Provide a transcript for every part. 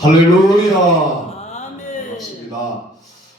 할렐루야. 아멘. 반갑습니다.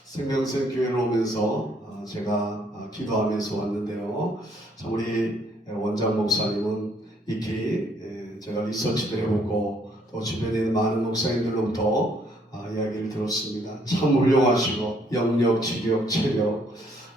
생명샘 교회를 오면서 제가 기도하면서 왔는데요. 참 우리 원장 목사님은 익히 제가 리서치도 해보고 또 주변에 있는 많은 목사님들로부터 이야기를 들었습니다. 참 훌륭하시고 영력, 지력, 체력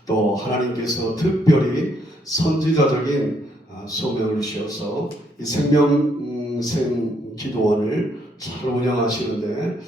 또 하나님께서 특별히 선지자적인 소명을 주셔서 이 생명샘 기도원을 잘 운영하시는데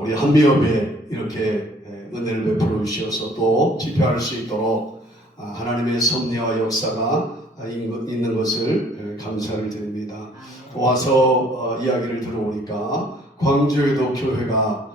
우리 한미협에 이렇게 은혜를 베풀어 주셔서 또 집회할 수 있도록 하나님의 섭리와 역사가 있는 것을 감사를 드립니다. 와서 이야기를 들어보니까 광주에도 교회가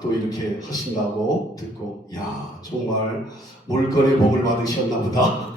또 이렇게 하신다고 듣고 야 정말 물건의 복을 받으셨나 보다.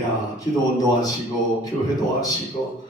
야 기도원도 하시고 교회도 하시고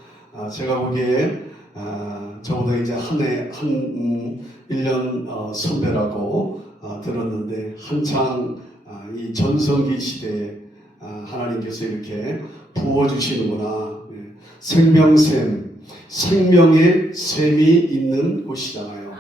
제가 보기에 저보다 이제 한 1년 선배라고 들었는데 한창 이 전성기 시대에 하나님께서 이렇게 부어주시는구나. 생명샘, 생명의 샘이 있는 곳이잖아요.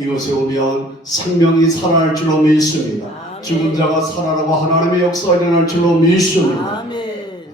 이곳에 오면 생명이 살아날 줄로 믿습니다. 죽은 자가 살아나고 하나님의 역사가 일어날 줄로 믿습니다.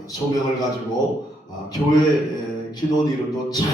소명을 가지고 교회 기도원 이름도 참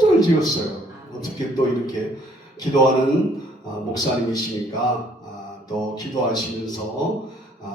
잘 지었어요. 어떻게 또 이렇게 기도하는 목사님이시니까 또 기도하시면서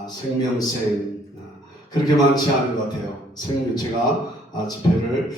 생명샘 그렇게 많지 않은 것 같아요. 제가 집회를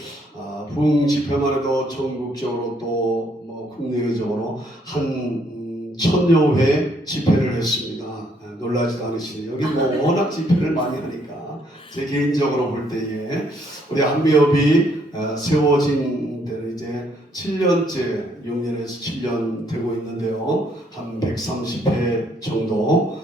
부흥 집회만 해도 전국적으로 또 뭐 국내외적으로 한 1000여 회 집회를 했습니다. 놀라지도 않으시네요. 여기 뭐 워낙 집회를 많이 하니까 제 개인적으로 볼 때에 우리 한미협이 세워진 데는 이제 7년째 6년에서 7년 되고 있는데요. 한 130회 정도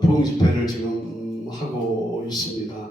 부흥 집회를 지금 하고 있습니다.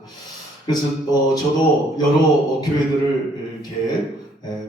그래서 저도 여러 교회들을 이렇게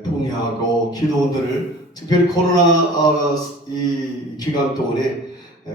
부흥하고 기도원들을 특별히 코로나 이 기간 동안에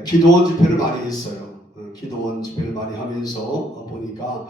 기도원 집회를 많이 했어요. 기도원 집회를 많이 하면서 보니까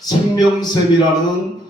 생명샘이라는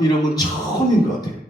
이름은 처음인 것 같아요.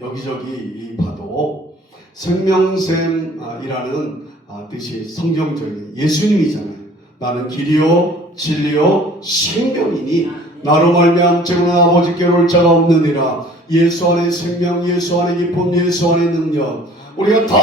여기저기 봐도 생명샘이라는 뜻이 성경적인 예수님이잖아요. 나는 길이요 진리요 생명이니 나로 말미암아 아버지께로 올 자가 없느니라. 예수 안에 생명, 예수 안에 기쁨, 예수 안에 능력 우리가 다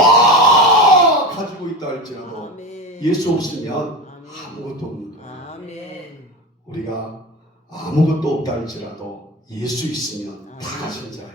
가지고 있다 할지라도 예수 없으면 아무것도 없는 거예요. 우리가 아무것도 없다 할지라도 예수 있으면 다 가진 자예요.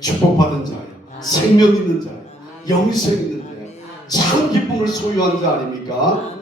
축복받은 자예요. 생명 있는 자예요. 영생 있는 자예요. 참 기쁨을 소유한 자 아닙니까?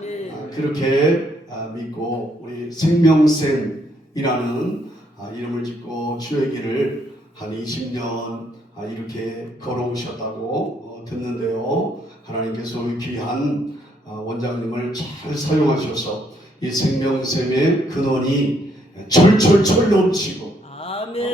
그렇게 믿고 우리 생명샘이라는 이름을 짓고 주의 길을 한 20년 이렇게 걸어오셨다고 듣는데요. 하나님께서 우리 귀한 원장님을 잘 사용하셔서 이 생명샘의 근원이 철철철 넘치고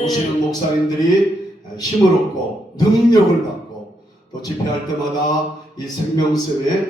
오시는 목사님들이 힘을 얻고 능력을 받고 또 집회할 때마다 이 생명샘에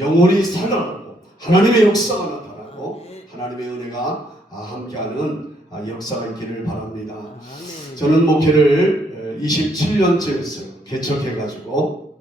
영혼이 살아나고 하나님의 역사가 나타나고 하나님의 은혜가 함께하는 역사가 있기를 바랍니다. 저는 목회를 27년째 했어요. 개척해가지고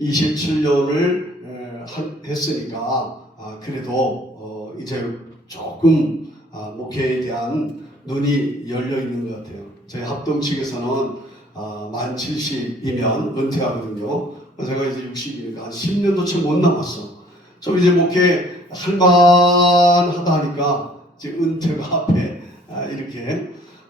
27년을 했으니까 그래도 이제 조금 목회에 대한 눈이 열려 있는 것 같아요. 저희 합동 측에서는 만 70이면 은퇴하거든요. 제가 이제 60이니까 한 10년도 채 못 남았어. 좀 이제 목회 할만하다 하니까 이제 은퇴가 앞에 이렇게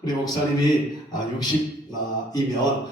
우리 목사님이 60이면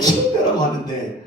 침대라고 하는데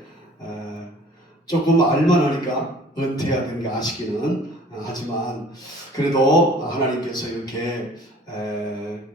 조금 알만하니까 은퇴해야 되는 게 아쉽기는 하지만 그래도 하나님께서 이렇게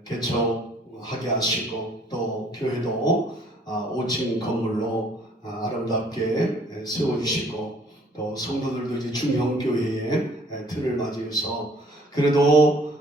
개척하게 하시고 또 교회도 5층 건물로 아름답게 세워주시고 또 성도들도 이제 중형교회의 틀을 맞이해서 그래도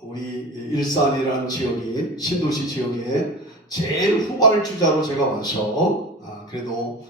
우리 일산이라는 지역이 신도시 지역에 제일 후발 주자로 제가 와서 그래도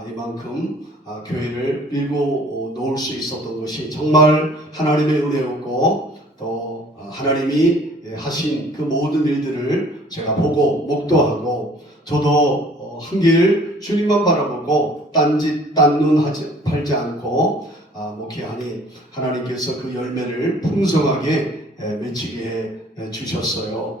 이만큼 교회를 밀고 놓을 수 있었던 것이 정말 하나님의 은혜였고 또 하나님이 하신 그 모든 일들을 제가 보고 목도하고 저도 한길 주님만 바라보고 딴짓 딴눈 팔지 않고 목회하니 하나님께서 그 열매를 풍성하게 맺히게 해 주셨어요.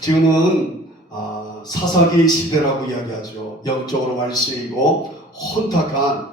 지금은 사사기 시대라고 이야기하죠. 영적으로 말쓰이고 혼탁한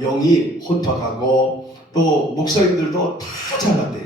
영이 혼탁하고 또 목사님들도 다 잘났대.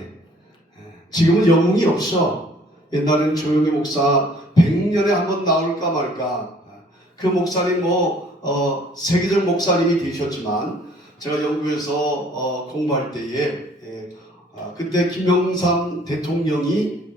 지금은 영웅이 없어. 옛날에는 조용히 목사 100년에 한 번 나올까 말까. 그 목사님 세계적 목사님이 되셨지만 제가 영국에서 공부할 때에 그때 김영삼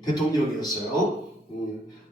대통령이었어요.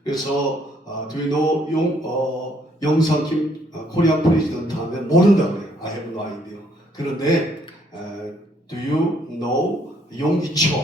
그래서 do you know 영상 코리안 프레지던트 하면 모른다고 그래요. I have no idea. 그런데 do you know 용기초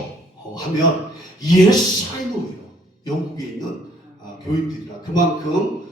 하면 yes I know요. 영국에 있는 교인들이라 그만큼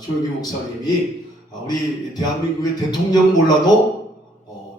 조용기 목사님이 우리 대한민국의 대통령 몰라도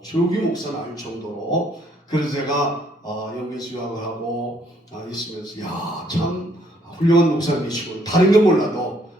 조용기 목사는 알 정도로 그래서 제가 영국에서 유학을 하고 있으면서 참 훌륭한 목사님이시고 다른 건 몰라도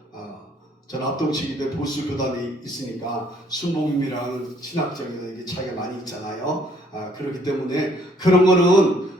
저는 합동치기대 보수 교단에 있으니까 순복음이랑 신학적인 게 차이가 많이 있잖아요. 그렇기 때문에 그런 거는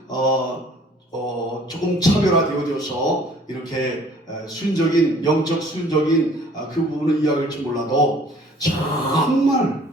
조금 차별화되어져서 이렇게 순적인 영적 순적인 그 부분을 이야기할 줄 몰라도 정말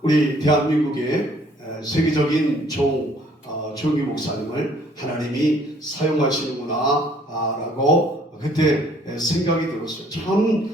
우리 대한민국의 세계적인 조용기 목사님을 하나님이 사용하시는구나 라고 그때 생각이 들었어요. 참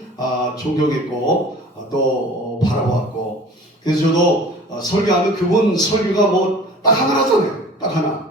존경했고 또 바라봤고 그래서 저도 설교하면 그분 설교가 딱 하나잖아요. 딱 하나.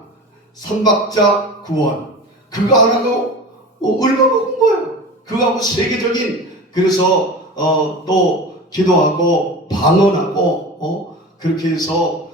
삼박자 구원 그거 하나도 얼마 먹은 거예요. 그거하고 세계적인 그래서 또 기도하고 방언하고 그렇게 해서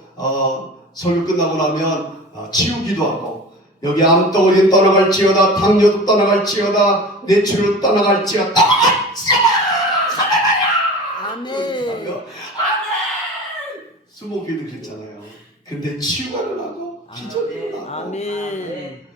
설교 끝나고 나면 치유기도하고 여기 암덩어리 떠나갈지어다 당뇨도 떠나갈지어다 뇌출혈 떠나갈지어다 아멘 수목교도 그랬잖아요. 근데 치유가 일어나고 기적이 일어나고 아멘.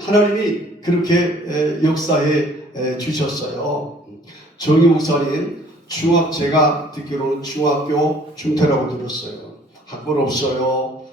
하나님이 그렇게 역사해 주셨어요. 정희 목사님 제가 듣기로는 중학교 중퇴라고 들었어요. 학벌 없어요.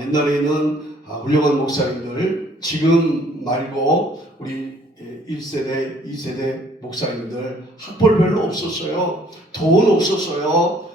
옛날에는 훌륭한 목사님들 지금 말고 우리 1세대 2세대 목사님들 학벌 별로 없었어요. 돈 없었어요.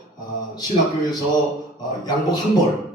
신학교에서 양복 한 벌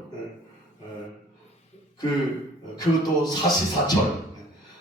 그것도 사시사철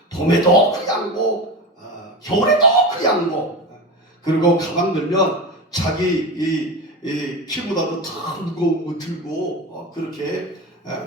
봄에도 그 양복 겨울에도 그 양복 그리고 가방 들면 자기 이 키보다도 더 무거운 거 들고 그렇게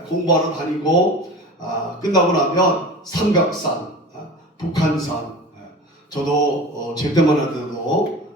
공부하러 다니고 끝나고 나면 삼각산 북한산 저도 제 때만 하더라도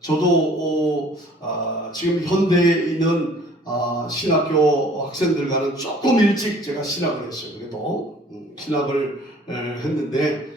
저도 지금 현대에 있는 신학교 학생들과는 조금 일찍 제가 신학을 했어요. 그래도 신학을 했는데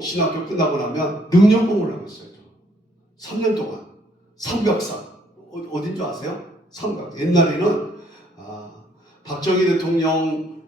신학교 끝나고 나면 능력 공부를 하고 있어요. 3년 동안 삼각산 어딘 줄 아세요? 삼각 옛날에는 박정희 대통령이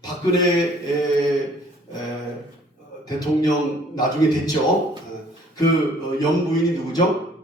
박근혜 대통령 나중에 됐죠. 그 영부인이 누구죠?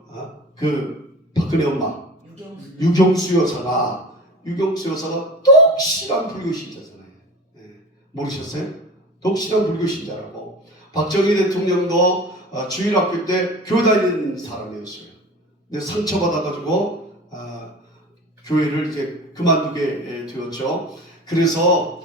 그 박근혜 엄마 유경수 여사가 독실한 불교 신자잖아요. 모르셨어요? 독실한 불교 신자라고. 박정희 대통령도 주일학교 때 교회 다니는 사람이었어요. 근데 상처받아가지고 교회를 이제 그만두게 되었죠. 그래서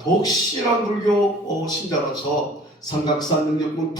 독실한 불교 신자라서 삼각산 능력문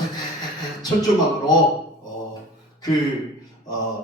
철조망으로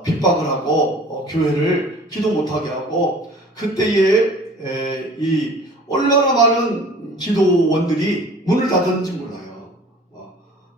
핍박을 하고 교회를 기도 못하게 하고 그때에 이 얼마나 많은 기도원들이 문을 닫았는지 몰라요.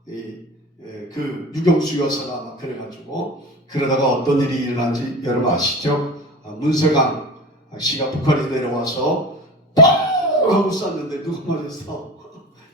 그 유경수 여사가 막 그래가지고 그러다가 어떤 일이 일어난지 여러분 아시죠? 문세강 씨가 북한에서 내려와서 뻥 하고 쐈는데 누가 맞았어?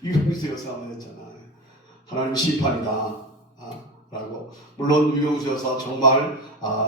유경수 여사가 맞았잖아요. 하나님 심판이다 라고. 물론 유경수 여사 정말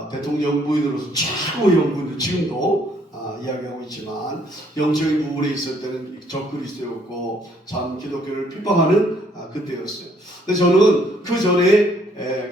대통령 부인으로서 최고의 영부인도 지금도 이야기하고 있지만 영적인 부분에 있을 때는 적그리스도였고 참 기독교를 핍박하는 그때였어요. 근데 저는 그 전에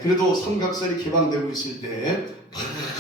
그래도 삼각살이 개방되고 있을 때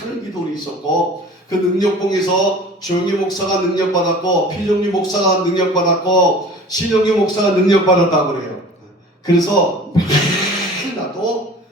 많은 기도원이 있었고 그 능력봉에서 조영희 목사가 능력받았고 피정리 목사가 능력받았고 신영희 목사가 능력받았다고 그래요. 그래서 매일 나도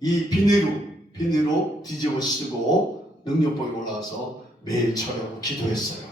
이 비닐로 뒤집어 쓰고 능력봉에 올라가서 매일 철회하고 기도했어요.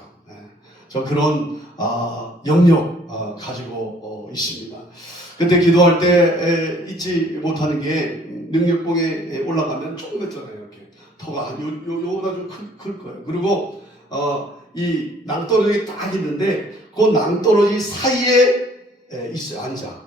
저 그런 영역 가지고 있습니다. 그때 기도할 때 잊지 못하는 게 능력봉에 올라가면 조금 있잖아요. 이렇게 터가 요거보다 좀 클 거예요. 그리고 이 낭떠러지 딱 있는데 그 낭떠러지 사이에 있어요. 앉아.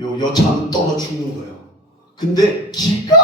요 여차하면 떨어 죽는 거예요. 근데 기가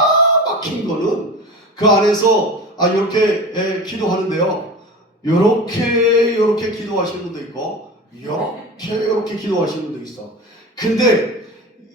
막힌 거는 그 안에서 이렇게 기도하는데요. 요렇게 기도하시는 분도 있고 요렇게 기도하시는 분도 있어. 근데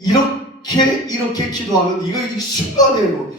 이렇게 기도하면 이거 순간에 못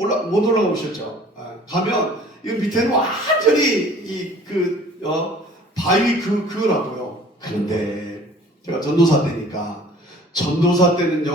올라가 보셨죠? 가면 이 밑에는 완전히 바위 그거라고요. 그런데 제가 전도사 때니까 전도사 때는요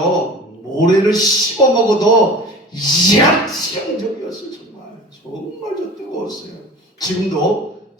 모래를 씹어 먹어도 이락지형적이었어요. 정말 저 뜨거웠어요. 지금도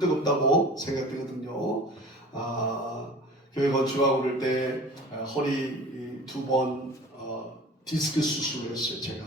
뜨겁다고 생각되거든요. 교회 건축하고 그럴 때 허리 2번 디스크 수술을 했어요. 제가.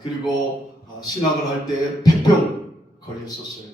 그리고 신학을 할 때 폐병 걸렸었어요.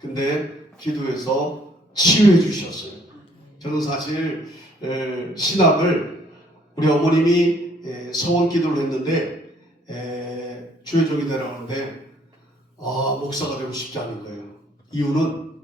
근데 기도해서 치유해 주셨어요. 저는 사실 신학을 우리 어머님이 서원 기도를 했는데 주의 종이 되라는데 목사가 되고 싶지 않은 거예요. 이유는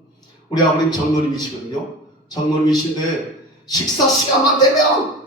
우리 아버님 장로님이시거든요. 장로님이신데 식사 시간만 되면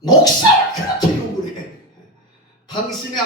목사를 그렇게 욕을 해. 당신의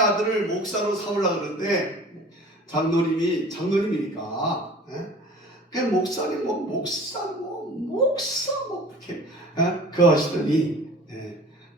아들을 목사로 삼으려고 그러는데 장로님이니까 그냥 목사님 목사 이렇게 그 하시더니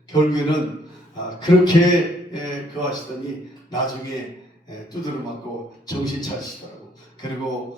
결국에는 그렇게 그 하시더니 나중에 두드려 맞고 정신 차리시더라고. 그리고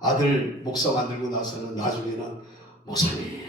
아들 목사 만들고 나서는 나중에는 목사님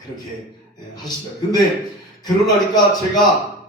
그렇게 하시더라고요. 근데 그러나니까 제가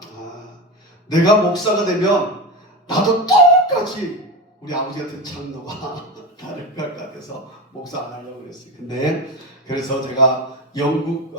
내가 목사가 되면 나도 똑같이 우리 아버지 같은 장로가 나를 갈 것 같아서 목사 안 하려고 그랬어요. 근데 그래서 제가 영국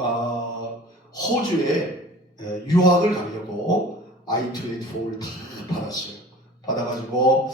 호주에 유학을 가려고 I-284를 다 받았어요. 받아가지고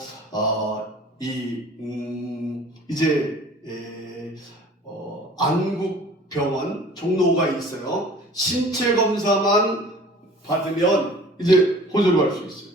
이제 안국병원 종로가 있어요. 신체 검사만 받으면 이제 호주로 갈 수 있어요.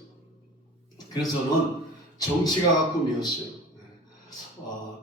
그래서 저는 정치가가 꿈이었어요.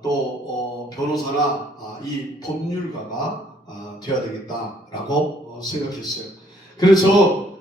또 변호사나 이 법률가가 되어야 되겠다라고 생각했어요. 그래서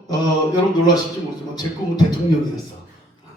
여러분 놀라실지 모르지만 제 꿈은 대통령이었어.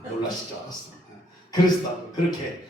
놀라실 줄 알았어. 그랬다고 그렇게.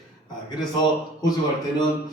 그래서 호주 갈 때는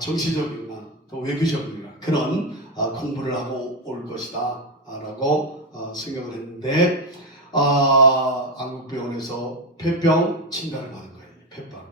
정치적이나 또 외교적이나 그런 공부를 하고 올 것이다라고 생각을 했는데 안국병원에서 폐병 진단을 받은 거예요. 폐병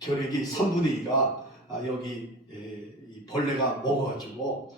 결핵이 3분의 2가 여기 이 벌레가 먹어가지고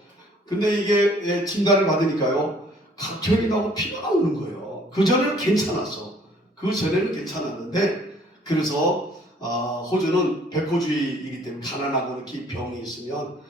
근데 이게 진단을 받으니까요 각혈이 나고 피가 나오는 거예요. 그 전에는 괜찮았어. 그 전에는 괜찮았는데 그래서 호주는 백호주의이기 때문에 가난하고 이렇게 병이 있으면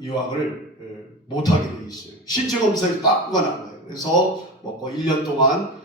유학을 못하게 돼 있어요. 신체 검사에서 빠꾸가 난 거예요. 그래서 먹고 1년 동안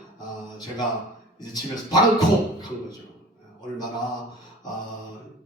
제가 이제 집에서 방콕 한 거죠. 얼마나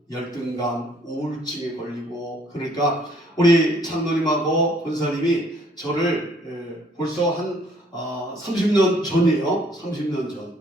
열등감, 우울증에 걸리고 그러니까 우리 장로님하고 권사님이 저를 벌써 한 30년 전이에요. 30년 전,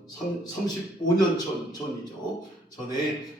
35년 전이죠. 전에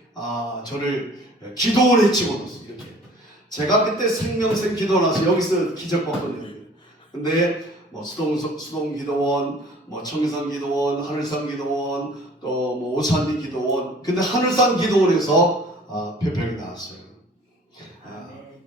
저를 기도원에 집어넣었어요. 이렇게. 제가 그때 생명생 기도 나서 여기서 기적받거든요. 근데 뭐 수동 기도원, 뭐 청산 기도원, 하늘산 기도원, 또 뭐 오산리 기도원. 근데 하늘산 기도원에서 폐병이 나왔어요.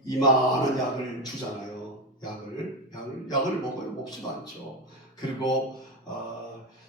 이만한 약을 주잖아요. 약을 먹어요. 먹지도 않죠. 그리고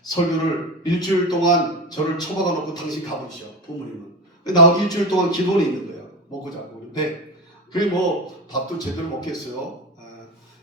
설교를 일주일 동안 저를 처박아 놓고 당신 가보시오. 부모님은. 나 일주일 동안 기도는 있는 거예요. 먹고 자고. 근데 그게 뭐 밥도 제대로 먹겠어요.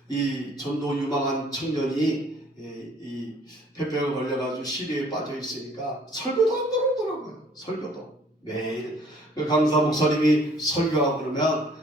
이 전도 유망한 청년이 이 폐병에 걸려가지고 시리에 빠져 있으니까 설교도 안 들어오더라고요. 설교도 매일 그 강사 목사님이 설교하고 그러면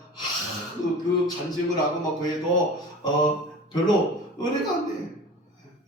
그 간증을 하고 막 그래도 별로 은혜가 안 돼.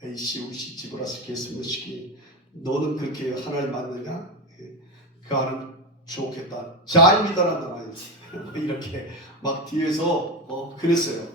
에이씨 우리 집으로 와서 개스무시기 너는 그렇게 하나님 만느냐? 그 하나님 좋겠다. 잘 믿어란다 말이지. 이렇게 막 뒤에서 그랬어요.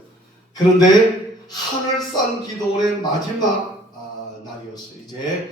그런데 하늘산 기도원의 마지막 날이었어요. 이제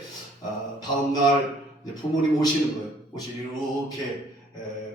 다음 날 부모님 오시는 거예요. 이렇게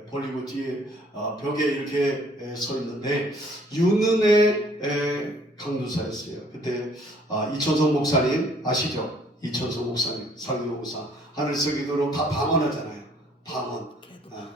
볼리고 뒤에 벽에 이렇게 서 있는데 윤은혜 강도사였어요. 그때 이천성 목사님 아시죠? 이천성 목사님 상교 목사 하늘서 기도로 다 방언하잖아요. 방언.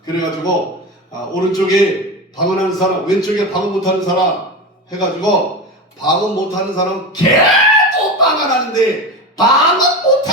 그래가지고 오른쪽에 방언하는 사람, 왼쪽에 방언 못하는 사람 해가지고 방언 못하는 사람 계속 방언하는데 방언 못해!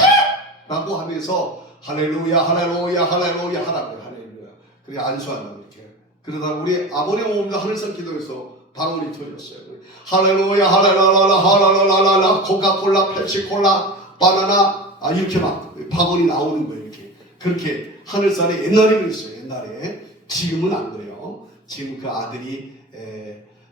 라고 하면서 할렐루야 할렐루야 할렐루야 하라고요. 할렐루야. 그래 안수한다고 이렇게. 그러다가 우리 아버님 어머니가 하늘산 기도에서 방언이 터졌어요. 할렐루야 할렐루야 할렐루야 코카콜라 펩시콜라 바나나 이렇게 막 방언이 나오는 거예요. 이렇게. 그렇게 하늘산에 옛날에 그랬어요. 옛날에. 지금은 안 그래요. 지금 그 아들이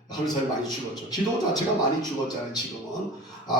하늘산에 많이 죽었죠. 기도 자체가 많이 죽었잖아요. 지금은.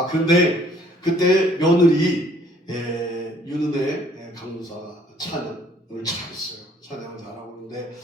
그런데 그때 며느리 윤은혜 강도사가 찬양을 잘했어요. 찬양을 잘하고 있는데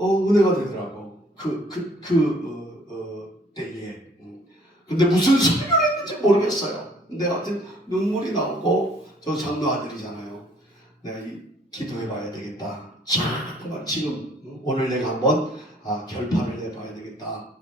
은혜가 되더라고. 때에. 근데 무슨 소리를 했는지 모르겠어요. 근데 하여튼 눈물이 나오고 저 장로 아들이잖아요. 내가 기도해 봐야 되겠다. 정말 지금 오늘 내가 한번 결판을 내봐야 되겠다.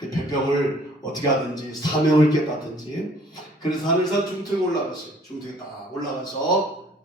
폐병을 어떻게 하든지 사명을 깨닫든지. 그래서 하늘산 중턱에 올라갔어요. 중턱에 딱 올라가서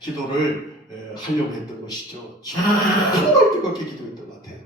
기도를 하려고 했던 것이죠. 정말 뜨겁게 기도했던 것 같아요.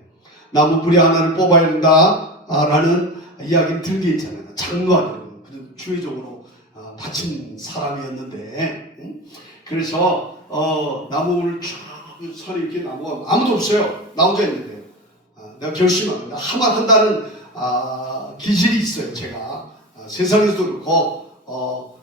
나무 뿌리 하나를 뽑아야 된다 라는 이야기를 들게 있잖아요. 장로 아들은 그래도 주의적으로 바친 사람이었는데 그래서 나무를 쭉 산에 이렇게 나무가 아무도 없어요. 나 혼자 있는데 내가 결심합니다. 하만 한다는 기질이 있어요. 제가 세상에서도 그렇고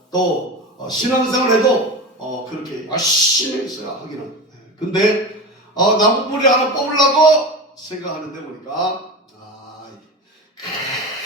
또 신앙생활 해도 그렇게 열심히 했어요. 하기는. 근데 나무 뿌리 하나 뽑으려고 생각하는데 보니까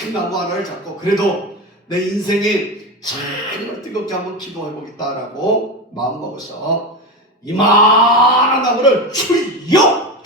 큰 나무 하나를 잡고 그래도 내 인생에 정말 뜨겁게 한번 기도해보겠다라고 마음먹어서 이만한 나무를 주여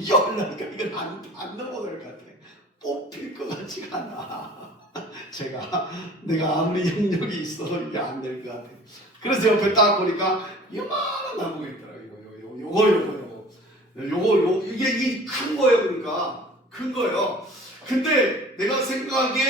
하려니까 이건 안 넘어갈 것 같아. 뽑힐 것 같지가 않아. 내가 아무리 영역이 있어도 이게 안 될 것 같아. 그래서 옆에 딱 보니까 이만한 나무가 있더라고요. 요거 이게 큰 거예요. 그러니까 큰 거예요. 근데 내가 생각하기에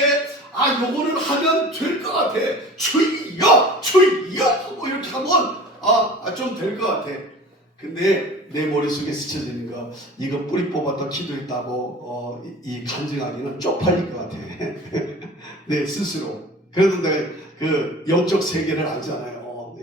요거는 하면 될 것 같아. 주여 하고 이렇게 하면 좀 될 것 같아. 근데 내 머릿속에 스쳐지는 거 이거 뿌리 뽑았다 기도했다고 이 간증하기는 쪽팔릴 것 같아. 내 스스로. 그래도 내가 그 영적 세계를 알잖아요.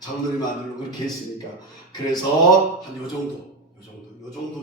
장로님 아들로 그렇게 했으니까. 그래서 한 요 정도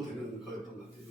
되는 거였던 것 같아요.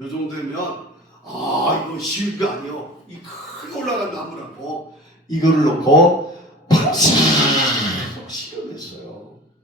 요 정도면 이거 쉬운 거 아니요. 이 크게 올라간 나무라고 이거를 놓고 밤새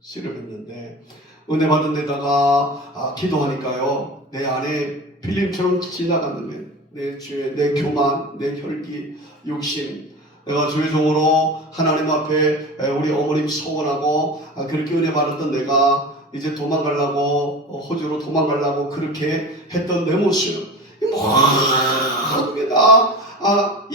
실험했는데 은혜 받은 데다가 기도하니까요. 내 안에 필름처럼 지나가는 거예요. 내 죄, 내 교만, 내 혈기, 욕심. 내가 주의적으로 하나님 앞에 우리 어머님 소원하고 그렇게 은혜 받았던 내가 이제 도망가려고 호주로 도망가려고 그렇게 했던 내 모습 모든 게 다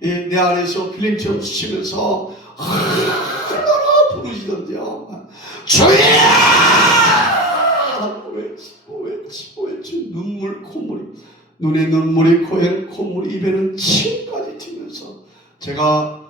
내 안에서 필름처럼 스치면서 얼마나 부르시던데요. 주여! 왜 눈물 콧물이 눈에 눈물이 코에 콧물이 입에는 침까지 튀면서 제가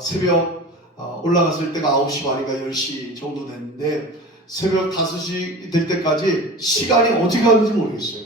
새벽 올라갔을 때가 9시 반인가 10시 정도 됐는데 새벽 5시 될 때까지 시간이 어떻게 가는지 모르겠어요.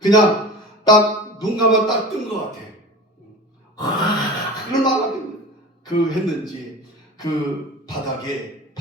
그냥 딱 눈 감아 딱 뜬 것 같아. 얼마나 했는지 그 바닥에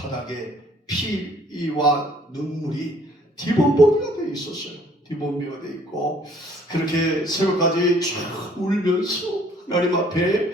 피와 눈물이 디범벅이가 되어 있었어요. 디범벅이가 되어 있고 그렇게 새벽까지 쫙 울면서 하나님 앞에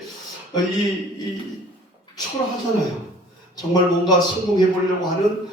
초라하잖아요. 정말 뭔가 성공해 보려고 하는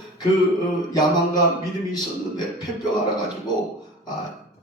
야망과 믿음이 있었는데 폐병 알아가지고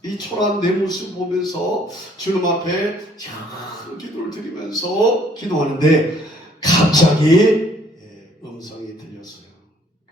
이 초라한 내 모습 보면서 주님 앞에 기도를 드리면서 기도하는데 갑자기 음성이 들렸어요.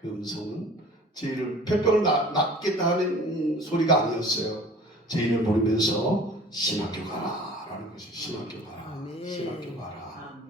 그 음성은 제 이름, 폐병을 낫겠다 하는 소리가 아니었어요. 제 이름 부르면서 신학교 가라 라는 것이 신학교 가라. 신학교 가라.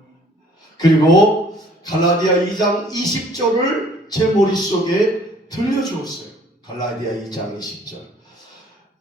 그리고 갈라디아 2장 20절을 제 머릿속에 들려주었어요. 갈라디아 2장 20절.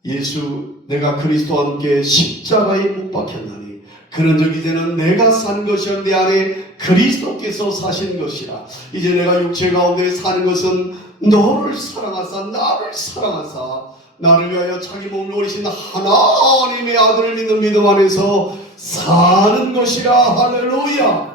예수 내가 그리스도와 함께 십자가에 못 박혔나니 그런즉 이제는 내가 사는 것이 아니라 내 안에 그리스도께서 사시는 것이라. 이제 내가 육체 가운데 사는 것은 너를 사랑하사 나를 사랑하사 나를 위하여 자기 몸을 오리신 하나님의 아들을 믿는 믿음 안에서 사는 것이라. 할렐루야.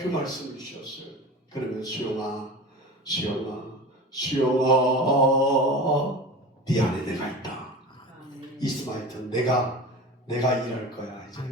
그 말씀을 주셨어요. 그러면 수영아 네 안에 내가 있다. It's my turn. 내가 일할 거야. 이제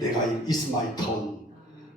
내가 It's my turn.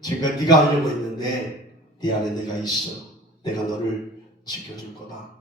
지금 네가 하려고 했는데 네 안에 내가 있어. 내가 너를 지켜줄 거다.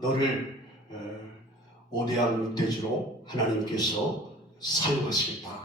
너를 오대한 묵대주로 하나님께서 사용하시겠다.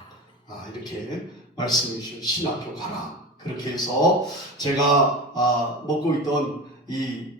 이렇게 말씀해 주신 신학교 가라. 그렇게 해서 제가 먹고 있던 이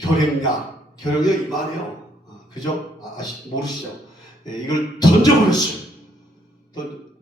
결핵약 이만해요. 그죠? 모르시죠? 이걸 던져버렸어요.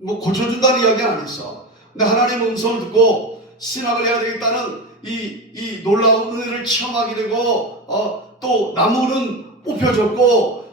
뭐 고쳐준다는 이야기는 안 했어. 근데 하나님 음성을 듣고 신학을 해야 되겠다는 이 놀라운 은혜를 체험하게 되고 또 나무는 뽑혀졌고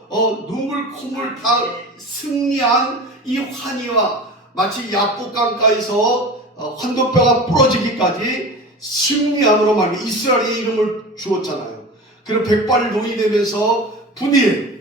눈물 콧물 다 승리한 이 환희와 마치 야복강가에서 환도뼈가 부러지기까지 승리함으로 말미 이스라엘의 이름을 주었잖아요. 그리고 백발 노인이 되면서 분이에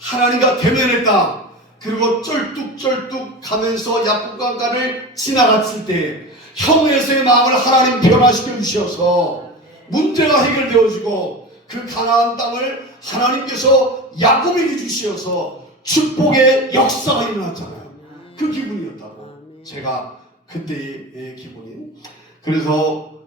하나님과 대면했다. 그리고 쩔뚝쩔뚝 가면서 야복강가를 지나갔을 때 형에서의 마음을 하나님 변화시켜 주셔서 문제가 해결되어지고 그 가나안 땅을 하나님께서 야곱에게 주셔서 축복의 역사가 일어났잖아요. 그 기분이었다고. 제가 그때의 기분이. 그래서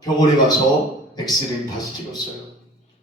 병원에 가서 엑스레이 다시 찍었어요.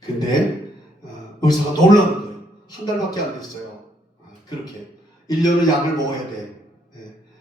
근데 의사가 놀라는 거예요. 한 달밖에 안 됐어요. 그렇게 1년은 약을 먹어야 돼.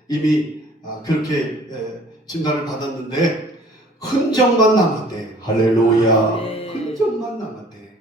이미 그렇게 진단을 받았는데 흔적만 남았대. 할렐루야. 흔적만 남았대.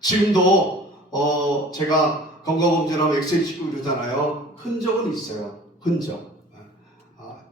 지금도 제가 건강검진하면 엑스레이 찍고 이러잖아요. 흔적은 있어요. 흔적.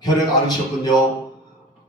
결핵 앓으셨군요.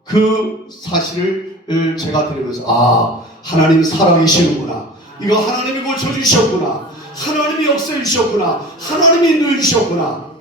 그 사실을 제가 들으면서 하나님 살아계시는구나. 이거 하나님이 고쳐주셨구나. 하나님이 역사해 주셨구나. 하나님이 인도해 주셨구나.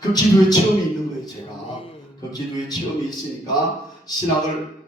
그 기도의 체험이 있는 거예요. 제가 그 기도의 체험이 있으니까 신학을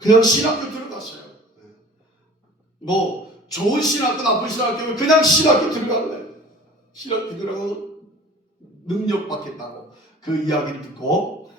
그냥 신학교 들어갔어요. 뭐 좋은 신학교 나쁜 신학교면 그냥 신학교 들어갈래. 신학교 들어가서 능력 받겠다고 그 이야기를 듣고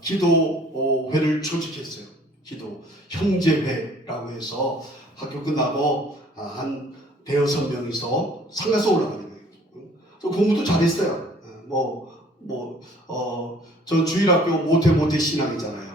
기도회를 조직했어요. 기도 형제회라고 해서 학교 끝나고 한 대여섯 명이서 상가서 올라가는 거예요. 저 공부도 잘했어요. 저 주일학교 모태 신앙이잖아요.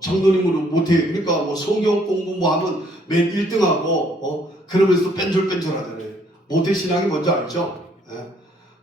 장로님으로 모태, 그러니까 뭐 성경 공부 하면 맨 1등하고 그러면서 뺀절뺀절하잖아요. 모태 신앙이 뭔지 알죠?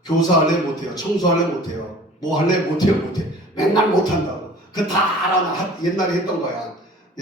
교사할래 못해요. 청소할래 못해요. 뭐 할래 못해요. 맨날 못한다고. 그 다 알아. 옛날에 했던 거야.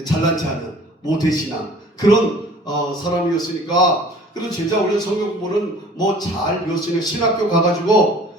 잘난 체 하는 모태 신앙. 그런 사람이었으니까. 그래도 제자 훈련 성경 공부는 뭐 잘 배웠으니까 신학교 가가지고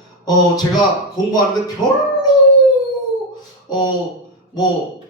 제가 공부하는데 별로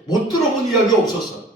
못 들어본 이야기 없었어요.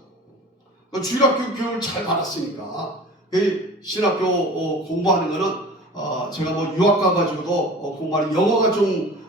주일학교 교육을 잘 받았으니까. 신학교 공부하는 거는 제가 뭐 유학 가가지고도 공부하는 영어가 좀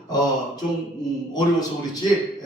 어려워서 그랬지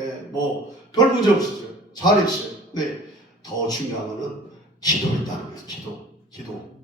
별 문제 없었어요. 잘했어요. 네. 더 중요한 거는 기도했다는 거예요. 기도.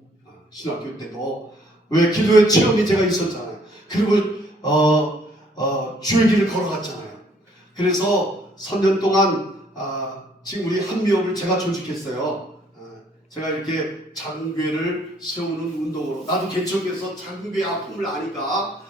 신학교 때도 왜 기도의 체험이 제가 있었잖아요. 그리고 주의 길을 걸어갔잖아요. 그래서 3년 동안 지금 우리 한미업을 제가 조직했어요. 제가 이렇게 작은 교회를 세우는 운동으로, 나도 개척해서 작은 교회 아픔을 아니까,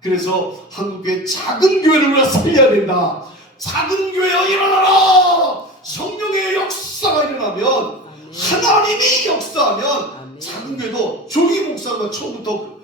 그래서 한국교회 작은 교회를 우리가 살려야 된다. 작은 교회여 일어나라. 성령의 역사가 일어나면, 하나님이 역사하면, 작은 교회도 조기 목사가 처음부터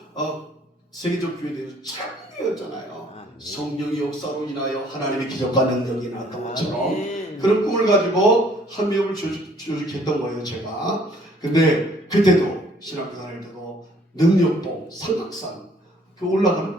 세계적 교회에서 작은 교회였잖아요. 성령의 역사로 인하여 하나님의 기적과 능력이 나왔던 것처럼 그런 꿈을 가지고 한미업을 조직했던 거예요, 제가. 근데 그때도 신학교 다닐 때도 능력봉, 삼각산 그 올라가는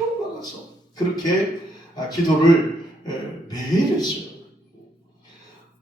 올라가서 그렇게 기도를 매일 했어요.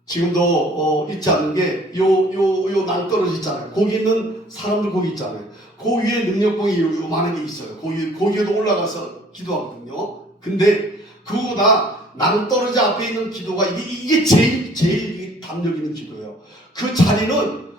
지금도 잊지 않는 게 요 낭떠러지 있잖아요. 거기 있는 사람들 거기 있잖아요. 그 위에 능력봉이 요만한 게 있어요. 거기에도 올라가서 기도하거든요. 근데 그거보다 낭떠러지 앞에 있는 기도가 이게 제일 담력 있는 기도예요. 그 자리는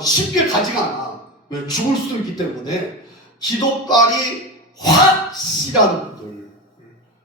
쉽게 가지가 않아. 왜? 죽을 수도 있기 때문에. 기도빨이 확실한 분들,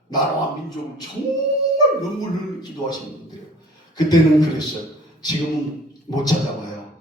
나라와 민족을 정말 눈물 흘리며 기도하시는 분들이에요. 그때는 그랬어요. 지금은 못 찾아봐요.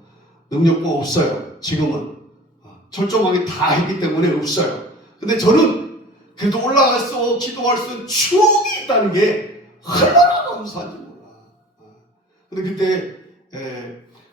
능력도 없어요. 지금은 철저하게 다 했기 때문에 없어요. 근데 저는 그래도 올라가서 기도할 수 있는 추억이 있다는 게 얼마나 감사한지 몰라. 근데 그때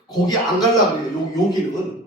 거기 안 가려고 해요.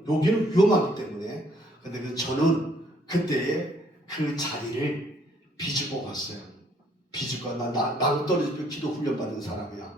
여기는 위험하기 때문에. 근데 저는 그때 그 자리를 비집고 갔어요. 비집고 낭떠러지 기도 훈련 받은 사람이야.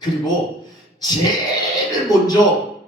그리고 제일 먼저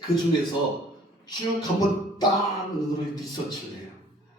그 중에서 쭉 한번 딱 눈으로 리서치를 해요.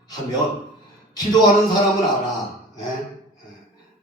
하면 기도하는 사람은 알아.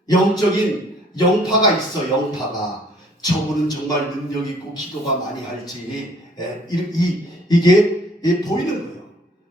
영적인 영파가 있어. 영파가. 저분은 정말 능력 있고 기도가 많이 할지 이게 보이는 거예요.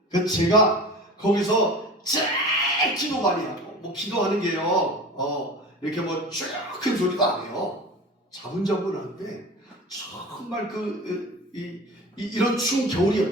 그래서 제가 거기서 제일 기도 많이 하고, 뭐 기도하는 게요, 이렇게 뭐 쭉 큰 소리도 안 해요. 자분자분 하는데 정말 이런 추운 겨울이야.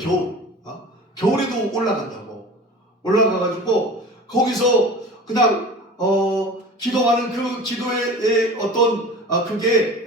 겨울에도 올라간다고. 올라가가지고 거기서 그냥 기도하는 그 기도의 어떤 그게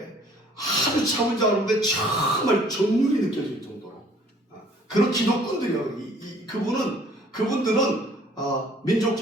아주 자분자분한데 정말 정률이 느껴질 정도로 그런 기도꾼들이요. 그분들은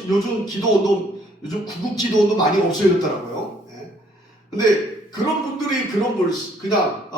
요즘 기도운동, 요즘 구국 기도운동 많이 없어졌더라고요. 근데 그런 분들이 그냥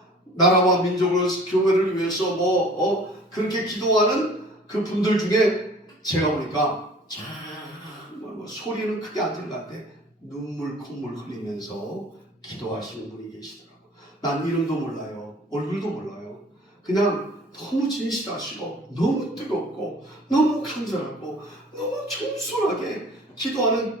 나라와 민족을, 교회를 위해서 그렇게 기도하는 그 분들 중에 제가 보니까 정말 소리는 크게 안 지는 것 같아. 눈물 콧물 흘리면서 기도하시는 분이 계시더라고요. 난 이름도 몰라요. 얼굴도 몰라요. 그냥 너무 진실하시고 너무 뜨겁고 너무 간절하고 너무 청순하게 기도하는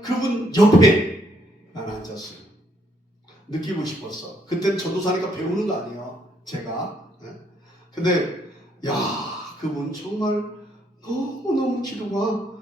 그분 옆에 난 앉았어요. 느끼고 싶었어. 그때는 전도사니까 배우는 거 아니에요, 제가. 근데 그분 정말 너무너무 기도가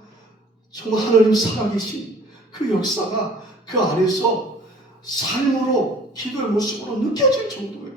정말 하나님 살아계신 그 역사가 그 안에서 삶으로, 기도의 모습으로 느껴질 정도예요.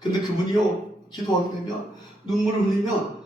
근데 그분이요, 기도하게 되면, 눈물을 흘리면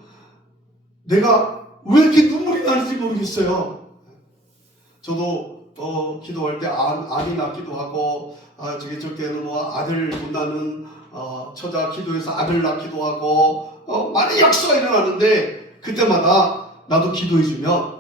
내가 왜 이렇게 눈물이 나는지 모르겠어요. 저도 기도할 때 아기 낳기도 하고, 저때는 뭐 아들 못 낳는 처자 기도해서 아들 낳기도 하고, 많은 역사가 일어나는데, 그때마다 나도 기도해주면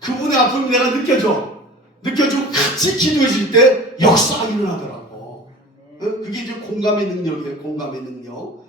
그분의 아픔이 내가 느껴주고 같이 기도해줄 때 역사가 일어나더라고. 그게 이제 공감의 능력이에요. 공감의 능력.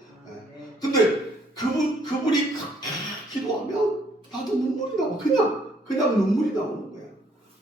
근데 그분이 기도하면 나도 눈물이 나와. 그냥 눈물이 나오는 거예요.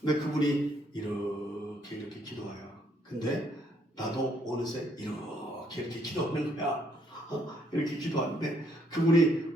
근데 그분이 이렇게 기도해요. 근데 나도 어느새 이렇게 기도하는 거야. 이렇게 기도하는데 그분이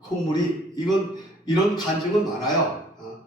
콧물이 이런 간증은 많아요.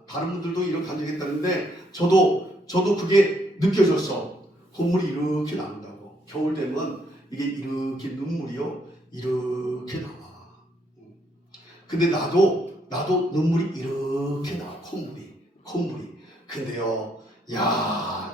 다른 분들도 이런 간증했다는데 저도 그게 느껴졌어. 콧물이 이렇게 나온다고. 겨울 되면 이게 이렇게 눈물이요, 이렇게 나와. 근데 나도 눈물이 이렇게 나와. 콧물이. 근데요,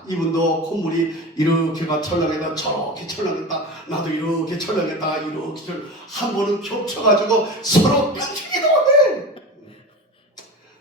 이분도 콧물이 이렇게가 철렁했다, 저렇게 철렁했다, 나도 이렇게 철렁했다, 이렇게 한 번은 겹쳐가지고 서로 끊기기도 해.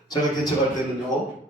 제가 개척할 때는요,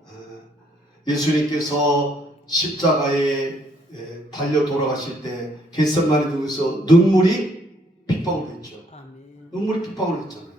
예수님께서 십자가에 달려 돌아가실 때 겟세마네 동에서 눈물이 핏방울 됐죠. 눈물이 핏방울 됐잖아요.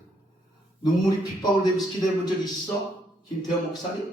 눈물이 핏방울 되면서 기도해 본 적 있어? 김태현 목사님?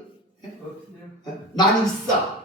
난 있어.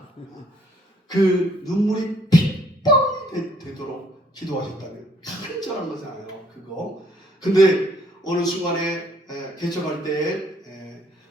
그 눈물이 핏방울이 되도록 기도하셨다는 간절한 거잖아요. 그거. 근데 어느 순간에 개척할 때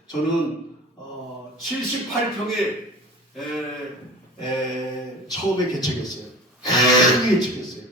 저는 78평에 처음에 개척했어요. 크게 개척했어요.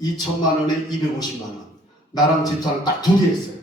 2천만 원에 250만 원. 나랑 집사람 딱 둘이 했어요.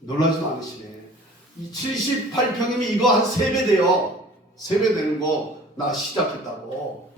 놀라지도 않으시네. 이 78평이면 이거 한 3배 돼요. 3배 되는 거 나 시작했다고.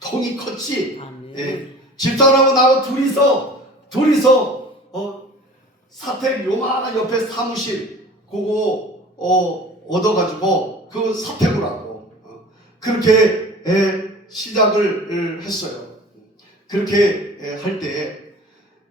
통이 컸지. 집사람하고 나하고 둘이서 사택 요만한 옆에 사무실 그거 얻어가지고 그 사택을 하고 그렇게 시작을 했어요. 그렇게 할 때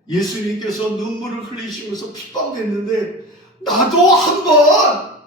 예수님께서 눈물을 흘리시면서 핏방울했는데 나도 한번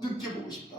느껴보고 싶다.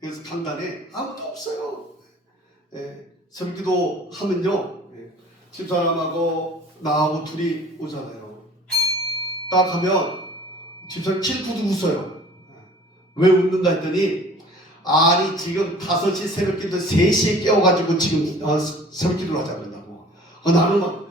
그래서 강단에 아무도 없어요. 새벽기도 하면요, 집사람하고 나하고 둘이 오잖아요. 딱 하면 집사람 킬쿠도 웃어요. 왜 웃는가 했더니 아니 지금 5시 새벽기도 3시에 깨워가지고 지금 새벽기도를 하자 그런다고. 나는 막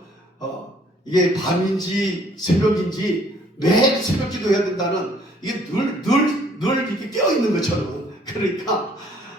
이게 밤인지 새벽인지 매일 새벽기도 해야 된다는 이게 늘 이렇게 깨어있는 것처럼. 그러니까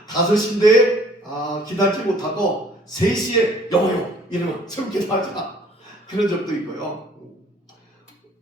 5시인데 기다리지 못하고 3시에 여보요 이러면 새벽기도 하자. 그런 적도 있고요.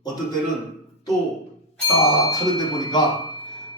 어떤 때는 또 딱 하는데 보니까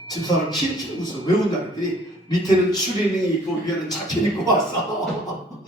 집사람 킬킬 웃어. 왜 웃냐 했더니 밑에는 추리닝이 있고 위에는 자켓 입고 왔어.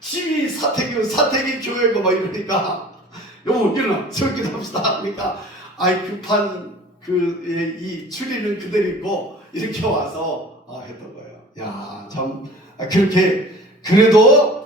집이 사택이 교회고 막 이러니까 여보 일어나 새벽기도 합시다. 그러니까 아이 급한 이 추리닝 그대로 입고 이렇게 와서 했던 거예요. 야, 참 그렇게 그래도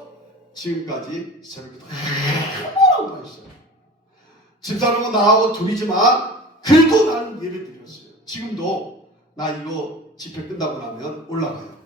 지금까지 새벽기도 한 번도 했어요. 집사람은 나하고 둘이지만 그래도 나는 예배 드렸어요. 지금도 나 이거 집회 끝나고 나면 올라가요.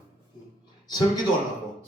새벽기도 올라간다고.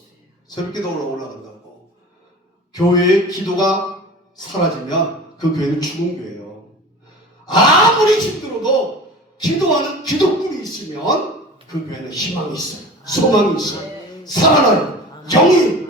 교회의 기도가 사라지면 그 교회는 죽은 교회예요. 아무리 힘들어도 기도하는 기도꾼이 있으면 그 교회는 희망이 있어요. 소망이 있어요. 살아나요. 영이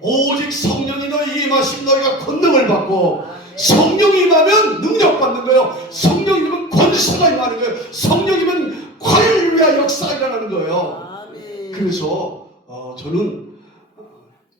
오직 성령이 너희 임하시면 너희가 권능을 받고 성령이 임하면 능력 받는 거예요. 성령이 임하면 권세가 임하는 거예요. 성령이면 할렐루야 역사가 일어나는 거예요. 그래서 저는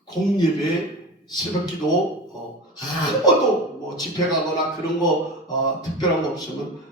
공예배 새벽기도 한 번도 뭐 집회 가거나 그런 거 특별한 거 없으면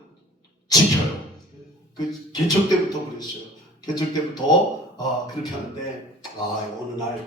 지켜요. 그 개척 때부터 그랬어요. 개척 때부터 그렇게 하는데 어느 날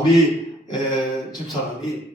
우리 집사람이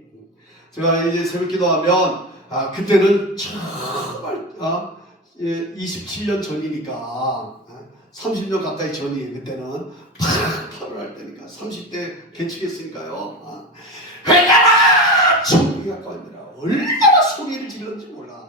제가 이제 새벽기도 하면 그때는 정말 27년 전이니까 30년 가까이 전이에요. 그때는 8월 할 때니까 30대 개척했으니까요. 회개라! 천국이 가까웠느라 얼마나 소리를 지르는지 몰라.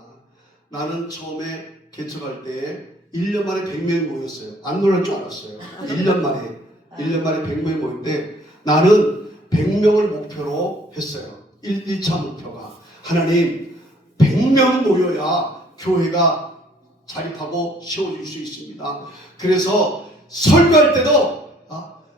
나는 처음에 개척할 때 1년 만에 100명이 모였어요. 안 놀랄 줄 알았어요. 1년 만에 100명이 모였는데 나는 100명을 목표로 했어요. 1차 목표가 하나님 100명 모여야 교회가 자립하고 세워질 수 있습니다. 그래서 설교할 때도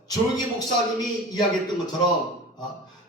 조용히 목사님이 이야기했던 것처럼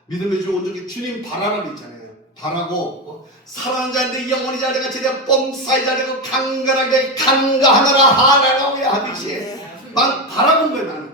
믿음의 주 온전히 주님 바라라고 있잖아요. 바라고 사랑하는 자인데 영원히 자리가 제대로 뽐사이 자리고 강건하게 강가하느라 하나가 하듯이 난 바라본 거예요. 나는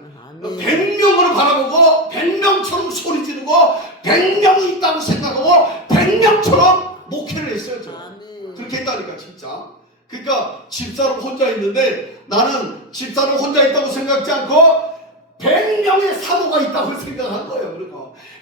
100명으로 바라보고 100명처럼 소리 지르고 100명이 있다고 생각하고 100명처럼 목회를 했어요. 그렇게 했다니까 진짜. 그러니까 집사람 혼자 있는데 나는 집사람 혼자 있다고 생각지 않고 100명의 사모가 있다고 생각한 거예요.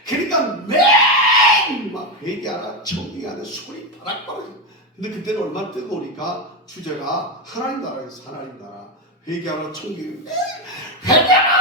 그러니까 매일 막 회개하라 청기하는 소리 바락바락. 근데 그때는 얼마나 뜨거우니까 주제가 하나님 나라에서 하나님 나라 회개하라 청기 회개하라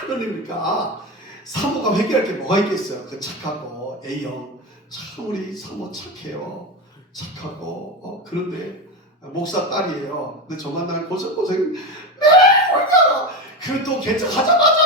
그러니까 사모가 회개할 게 뭐가 있겠어요. 그 착하고 A형 참 우리 사모 착해요. 착하고 그런데 목사 딸이에요. 근데 저만 날 고생고생 매일 회개하라. 그또 개척하자마자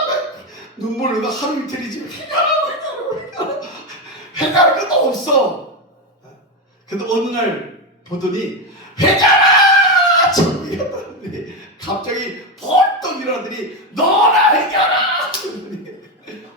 눈물 흘리고 하루 이틀이지 회개할 것도 없어. 근데 어느 날 보더니 회개하라! 참 이랬더니 갑자기 벌떡 일어나더니 너나 회개하라!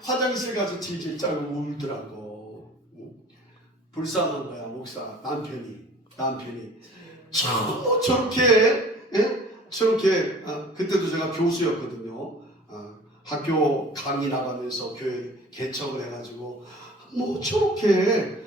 화장실 가서 질질 짜고 울더라고. 불쌍한 거야 목사 남편이 참 저렇게 저렇게 그때도 제가 교수였거든요. 학교 강의 나가면서 교회 개척을 해가지고 뭐 저렇게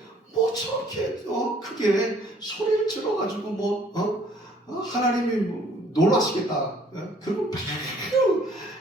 크게 소리를 질러가지고 하나님이 놀라시겠다. 그리고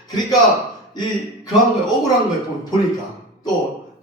그러니까 그한 거예요. 억울한 거예요. 보니까 또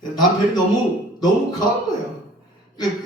남편이 너무 그한 거예요.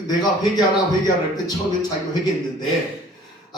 내가 회개하라 할 때 처음에 자기가 회개했는데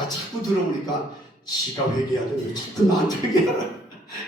자꾸 들어보니까 지가 회개해야 되는데 자꾸 나한테 회개하라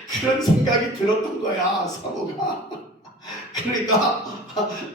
그런 생각이 들었던 거야 사모가. 그러니까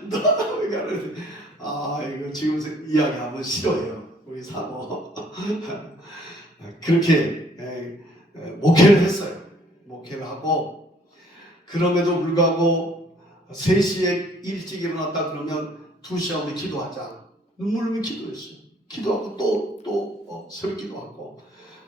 너나 회개하라. 이거 지금 이야기하면 싫어해요 우리 사모. 그렇게 목회를 했어요. 목회를 하고 그럼에도 불구하고 3시에 일찍 일어났다 그러면 2시간 우리 기도하자. 눈물 흘리며 기도했어요. 기도하고 또 새벽 기도하고.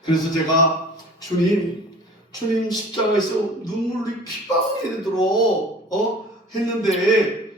그래서 제가 주님 십자가에서 눈물이 피방울이 되도록 했는데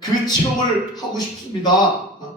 그 체험을 하고 싶습니다.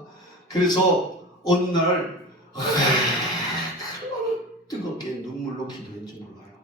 그래서 어느 날 뜨겁게 눈물로 기도했는지 몰라요.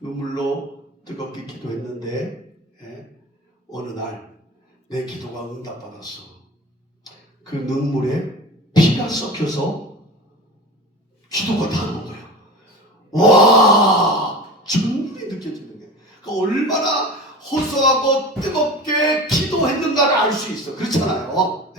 눈물로 뜨겁게 기도했는데 어느 날 내 기도가 응답받았어. 그 눈물에 피가 섞여서 기도가 닿는 거예요. 와! 정말이 느껴지는 게 얼마나 호소하고 뜨겁게 기도했는가를 알 수 있어. 그렇잖아요.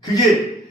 그게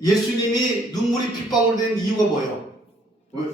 예수님이 눈물이 핏방울 된 이유가 뭐예요? 왜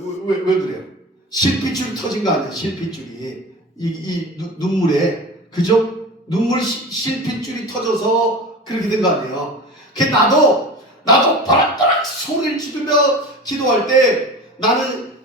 그래요? 실핏줄이 터진 거 아니야? 실핏줄이 이 눈물에 그죠? 눈물이 실핏줄이 터져서 그렇게 된 거 아니에요? 나도 바락바락 소리를 지르며 기도할 때 나는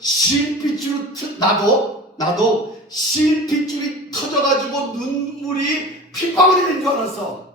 나도 실핏줄이 터져가지고 눈물이 핏방울이 된 줄 알았어.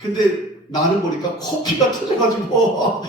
근데 나는 보니까 코피가 터져가지고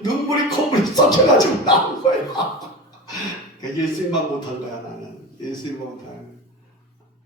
눈물이 콧물이 섞여가지고 나온 거야. 예수님만 못한 거야. 나는 예수님만 못한.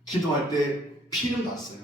기도할 때 피는 났어요.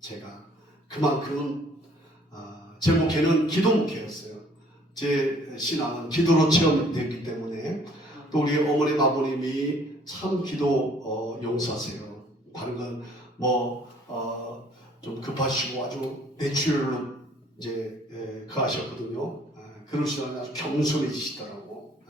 제가 그만큼 제 목회는 기도 목회였어요. 제 신앙은 기도로 체험됐기 때문에. 또 우리 어머님 아버님이 참 기도 용사세요. 다른 건 좀 급하시고 아주 내추럴로 이제 그하셨거든요. 그러시더니 아주 겸손해지시더라고.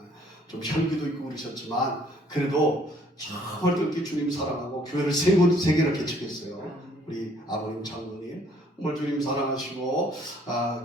좀 혈기도 있고 그러셨지만 그래도 정말 그렇게 주님 사랑하고 교회를 세 개나 개척했어요. 우리 아버님 장로님 정말 주님 사랑하시고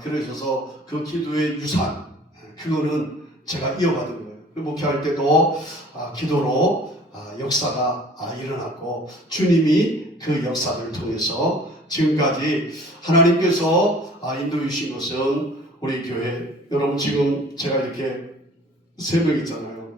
그러셔서 그 기도의 유산 그거는 제가 이어받은 거예요. 목회할 때도 기도로 역사가 일어났고 주님이 그 역사를 통해서 지금까지 하나님께서 인도해 주신 것은 우리 교회 여러분 지금 제가 이렇게 3명 있잖아요.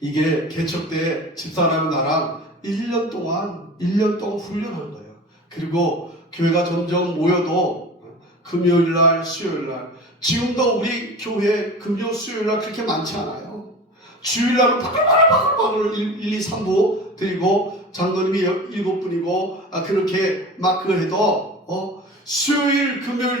이게 개척 때 집사람이 나랑 1년 동안 훈련한 거예요. 그리고 교회가 점점 모여도 금요일날 수요일날 지금도 우리 교회 금요 수요일날 그렇게 많지 않아요. 주일날은 바글바글 1, 2, 3부 드리고 장로님이 7분이고 그렇게 막 그걸 해도 수요일 금요일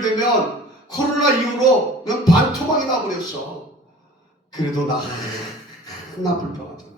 되면 코로나 이후로 그냥 반토막이 나버렸어. 그래도 나 하나 불평하잖아요.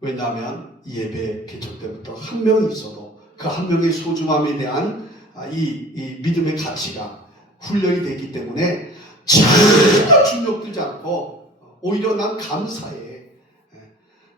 왜냐하면 예배 개척 때부터 한 명이 있어도 그 한 명의 소중함에 대한 이 믿음의 가치가 훈련이 됐기 때문에 전혀 중력들지 않고 오히려 난 감사해.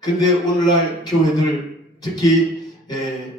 근데 오늘날 교회들 특히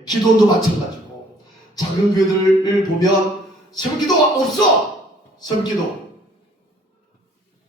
기도원도 마찬가지고 작은 교회들을 보면 새벽기도가 없어. 새벽기도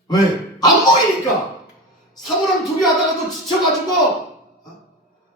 왜? 안 모이니까. 사모랑 둘이 하다가도 지쳐가지고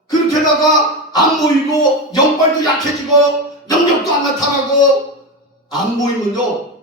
그렇게다가 안 모이고 영빨도 약해지고 능력도 안 나타나고 안 모이면요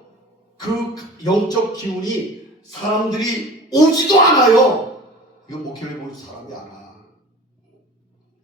그 영적 기운이 사람들이 오지도 않아요. 이건 목회를 볼 사람이 알아.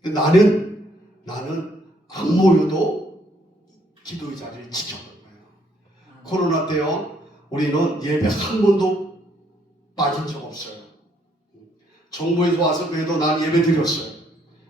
근데 나는 안 모여도 기도의 자리를 지켰던 거예요. 코로나 때요, 우리는 예배 한 번도 빠진 적 없어요. 정부에서 와서 그래도 난 예배 드렸어요.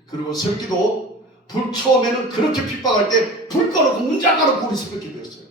그리고 설기도 처음에는 그렇게 핍박할 때 불 꺼놓고 문 잠가놓고 우리 새벽 기도했어요.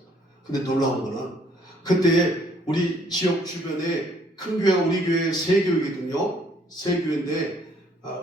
근데 놀라운 거는 그때 우리 지역 주변에 큰 교회가 우리 교회 세 교회거든요. 세 교회인데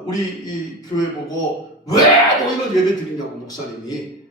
우리 이 교회 보고 왜 너희는 예배 드리냐고 목사님이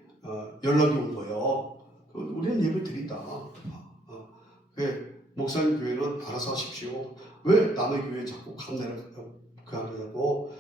연락이 온 거예요. 우리는 예배 드린다. 목사님 교회는 알아서 하십시오. 왜 남의 교회에 자꾸 가느냐고.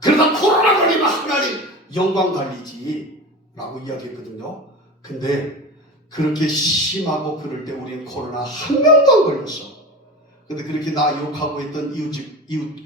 그러다 코로나 걸리면 하나님 영광 달리지 라고 이야기했거든요. 근데 그렇게 심하고 그럴 때 우리는 코로나 한 명도 안 걸렸어. 근데 그렇게 나 욕하고 있던 이웃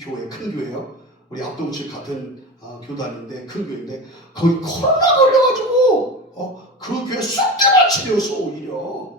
교회, 큰 교회요. 우리 압동실 같은 교단인데, 큰 교회인데, 거기 코로나 걸려가지고 그 교회 쑥대밭 치려서 오히려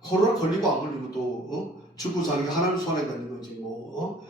코로나 걸리고 안 걸리고 또 죽고 사는 게 하나님 손에 가는 거지 뭐.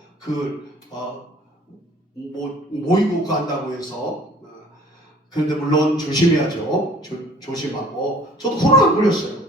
모이고 간다고 해서. 그런데 물론 조심해야죠. 조심하고. 저도 코로나 안 걸렸어요.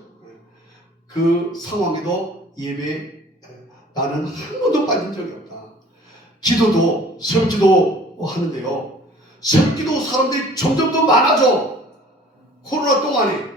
그 상황에도 예배 나는 한 번도 빠진 적이 없다. 기도도 새벽기도 하는데요. 새벽기도 사람들이 점점 더 많아져. 코로나 동안에.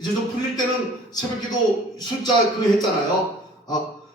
이제 좀 풀릴 때는 새벽기도 숫자 그거 했잖아요.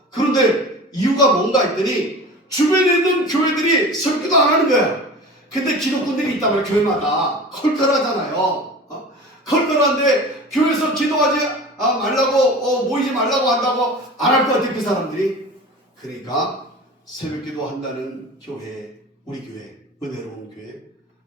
그런데 이유가 뭔가 했더니 주변에 있는 교회들이 새벽기도 안 하는 거예요. 근데 기독군들이 있단 말이에요. 교회마다 컬컬하잖아요. 컬컬한데 교회에서 기도하지 말라고 모이지 말라고 한다고 안 할 것 같아요. 그 사람들이. 그러니까 새벽기도 한다는 교회, 우리 교회, 은혜로운 교회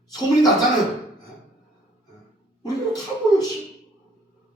소문이 나잖아요. 우리 교회 다 모였어.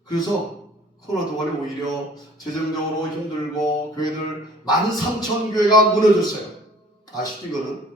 그래서 코로나 동안에 오히려 재정적으로 힘들고 교회들 13,000교회가 무너졌어요. 아시죠 이거는?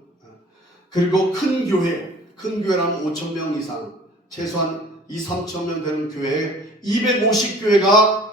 그리고 큰 교회라면 5,000명 이상, 최소한 2,000~3,000명 되는 교회에 250교회가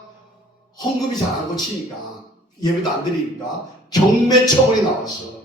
헌금이 잘 안 고치니까 예배도 안 드리니까 경매 처분이 나왔어.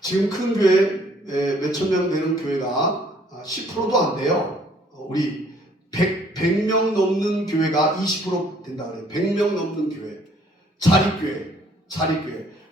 지금 큰 교회 몇천 명 되는 교회가 10%도 안 돼요. 우리 100명 넘는 교회가 20% 된다 그래요. 100명 넘는 교회, 자립교회.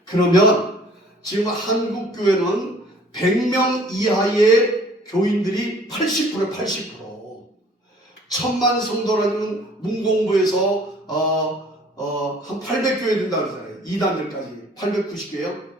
그러면 지금 한국 교회는 100명 이하의 교인들이 80%. 1000만 성도라는 문공부에서 한 800교회 된다 그러잖아요. 2단들까지 890교회요.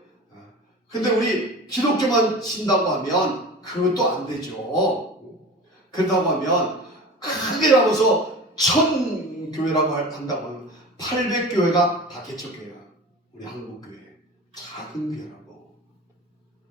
근데 우리 기독교만 친다고 하면 그것도 안 되죠. 그렇다고 하면 크게 나눠서 1000교회라고 한다고 하면 800교회가 다 개척교회야. 우리 한국교회 작은 교회라고.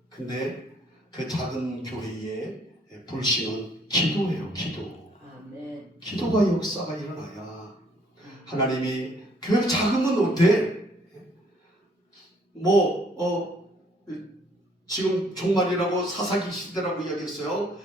근데 그 작은 교회의 불신은 기도예요. 기도가 역사가 일어나야 하나님이 교회 작으면 어때? 지금 종말이라고 사사기 시대라고 이야기했어요.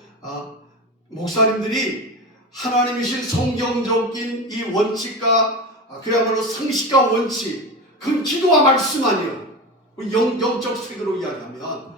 목사님들이 하나님이신 성경적인 이 원칙과 그야말로 상식과 원칙, 그건 기도와 말씀 아니에요. 영적 세계로 이야기하면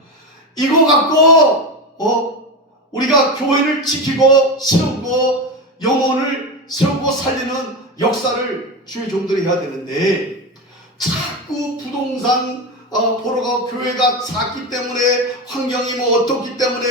이거 갖고 우리가 교회를 지키고 세우고 영혼을 세우고 살리는 역사를 주의 종들이 해야 되는데 자꾸 부동산 보러 가고 교회가 작기 때문에 환경이 어떻기 때문에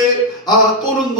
또는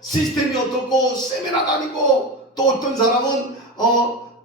시스템이 어떻고 세미나 다니고 또 어떤 사람은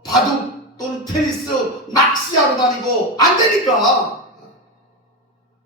바둑 또는 테니스 낚시하러 다니고 안 되니까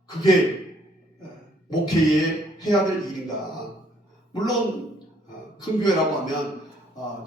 그게 목회에 해야 될 일인가. 물론 큰 교회라고 하면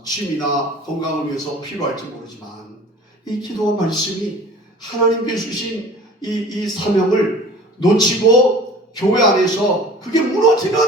취미나 건강을 위해서 필요할지 모르지만 이 기도와 말씀이 하나님께 주신 이 사명을 놓치고 교회 안에서 그게 무너지는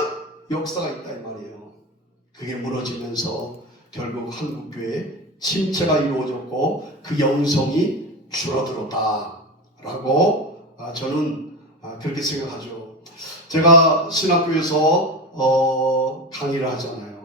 역사가 있다 이 말이에요. 그게 무너지면서 결국 한국교회에 침체가 이루어졌고 그 영성이 줄어들었다라고 저는 그렇게 생각하죠. 제가 신학교에서 강의를 하잖아요.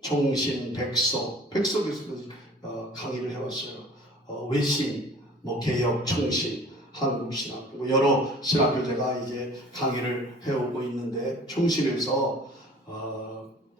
종신, 백석에서 강의를 해왔어요. 외신, 개혁, 총신 한국 신학교, 여러 신학교 제가 이제 강의를 해오고 있는데 총신에서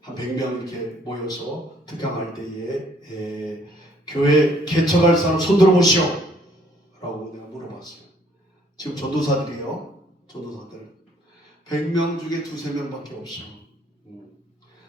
한 100명 이렇게 모여서 특강할 때에 교회 개척할 사람 손 들어보시오 라고 내가 물어봤어요. 지금 전도사들이요, 전도사들 100명 중에 2~3명밖에 없어.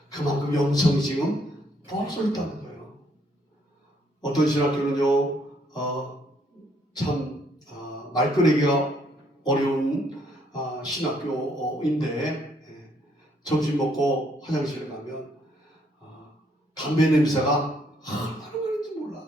그만큼 영성이 지금 벌써 있다는 거예요. 어떤 신학교는요, 참 말 꺼내기가 어려운 신학교인데 점심 먹고 화장실에 가면 담배 냄새가 얼마나 많은지 몰라.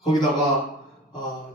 거기다가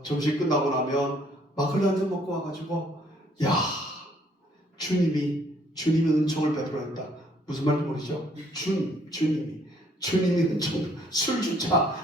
점심 끝나고 나면 막걸리 한 잔 먹고 와가지고 야, 주님이 은총을 베풀어 했다. 무슨 말인지 모르죠? 주님이 은총, 술 주차.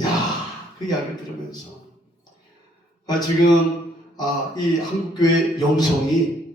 야, 그 이야기를 들으면서 지금 이 한국교회 영성이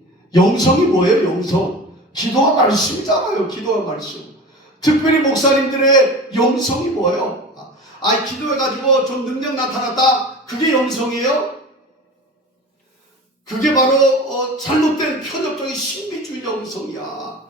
뭐예요? 영성. 기도와 말씀이잖아요. 기도와 말씀. 특별히 목사님들의 영성이 뭐예요? 기도해가지고 좀 능력 나타났다. 그게 영성이에요? 그게 바로 잘못된 편협적인 신비주의 영성이야.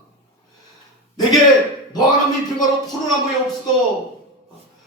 내게 무화과나무 잎이 바로 포도나무에 없어도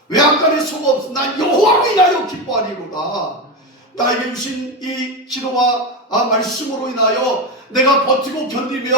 외양간에 소가 없어 난 여호와로 인하여 기뻐하리로다. 나에게 주신 이 기도와 말씀으로 인하여 내가 버티고 견디며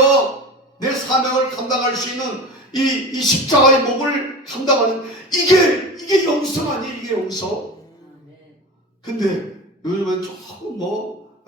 내 사명을 감당할 수 있는 이 십자가의 몫을 감당하는 이게 영성 아니에요? 이게 영성. 근데 요즘은 조금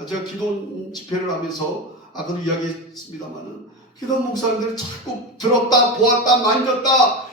제가 기도 집회를 하면서 아까도 이야기했습니다만은 기도 목사님들 자꾸 들었다 보았다 만졌다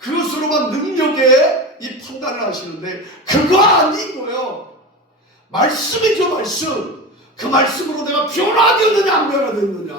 그것으로만 능력에 이 판단을 하시는데 그거 아니고요. 말씀이죠. 말씀. 그 말씀으로 내가 변화되었느냐 안 변화되었느냐.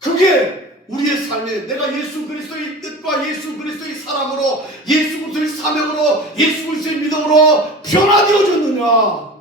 그게 우리의 삶에 내가 예수 그리스도의 뜻과 예수 그리스도의 사랑으로 예수 그리스도의 사명으로 예수 그리스도의 믿음으로 변화되어졌느냐.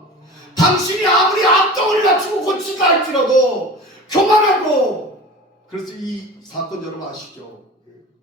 당신이 아무리 악동을 갖추고 고치다 할지라도 교만하고. 그래서 이 사건 여러분 아시죠?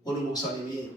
어느 목사님이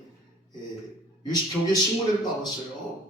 유식교계 신문에도 나왔어요.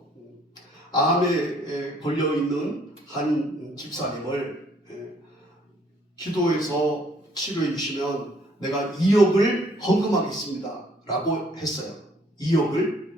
암에 걸려있는 한 집사님을 기도해서 치료해 주시면 내가 2억을 헌금하겠습니다 라고 했어요. 2억을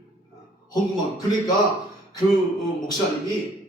헌금하고. 그러니까 그 목사님이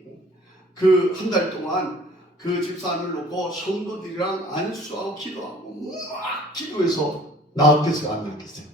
그 한 달 동안 그 집사님을 놓고 성도들이랑 안수하고 기도하고 막 기도해서 나았겠어요? 안 나았겠어요?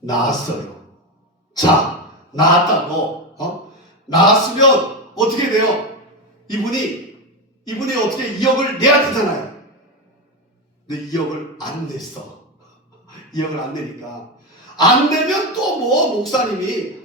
나았어요. 자, 나았다고. 나았으면 어떻게 돼요? 이분이 어떻게 2억을 내야 되잖아요. 근데 2억을 안 냈어. 2억을 안 내니까 안 내면 또 목사님이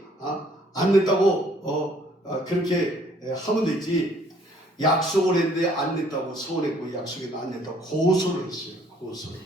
안 냈다고 그렇게 하면 되지. 약속을 했는데 안 냈다고 서운했고 약속에도 안 냈다고 고소를 했어요. 고소를.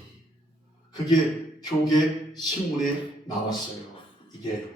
그게 교계 신문에 나왔어요. 이게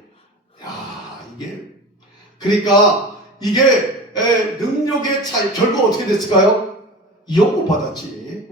그러니까 이게 능력의 차이. 결국 어떻게 됐을까요? 2억 못 받았지.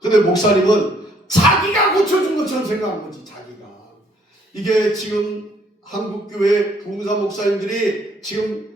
근데 목사님은 자기가 고쳐준 것처럼 생각한 거지. 자기가. 이게 지금 한국교회 부흥사 목사님들이 지금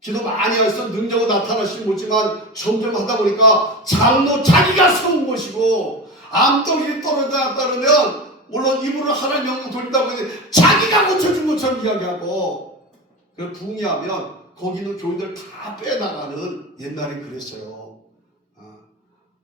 기도 많이 해서 능력은 나타나시지 못지만 점점 하다 보니까 장로 자기가 세운 것이고 암떡이 떨어졌다면 물론 입으로 하나님 영광 돌린다고 했는데 자기가 고쳐준 것처럼 이야기하고 그래서 부흥회하면 거기 있는 교인들 다 빼나가는. 옛날에 그랬어요.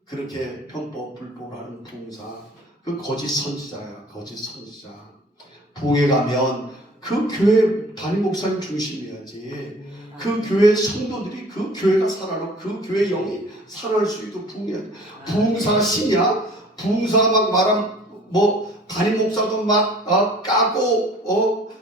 그렇게 편법 불법을 하는 부흥사 그 거짓 선지자야. 거짓 선지자. 부흥회 가면 그 교회 담임 목사님 중심이야지. 그 교회 성도들이 그 교회가 살아나고 그 교회 영이 살아날 수 있도록 부흥해야지. 부흥사가 신이야? 부흥사가 막 말하면 담임 목사도 막 까고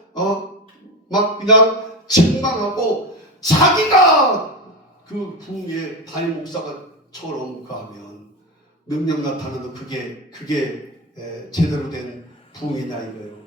막 그냥 책망하고 자기가 그 부흥의 담임 목사가처럼 가면 능력 나타나도 그게 제대로 된 부흥이냐 이거예요.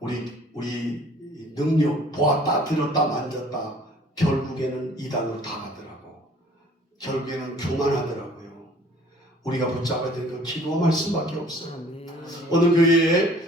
우리 능력 보았다 들었다 만졌다 결국에는 이단으로 다 가더라고. 결국에는 교만하더라고요. 우리가 붙잡아야 될 그 기도와 말씀밖에 없어요. 어느 교회에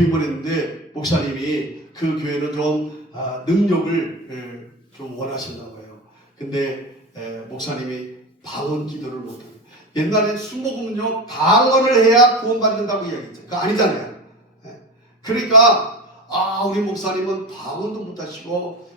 부임을 했는데 목사님이 그 교회는 좀 능력을 좀 원하셨나 봐요. 근데 목사님이 방언 기도를 못해요. 옛날에 순복음은요 방언을 해야 구원받는다고 이야기했죠. 그거 아니잖아요. 그러니까 우리 목사님은 방언도 못하시고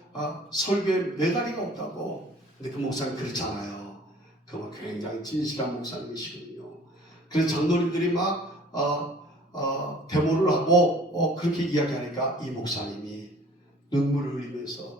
설교에 메다리가 없다고. 근데 그 목사님 그렇잖아요. 그건 굉장히 진실한 목사님이시거든요. 그래서 장로님들이 막 데모를 하고 그렇게 이야기하니까 이 목사님이 눈물을 흘리면서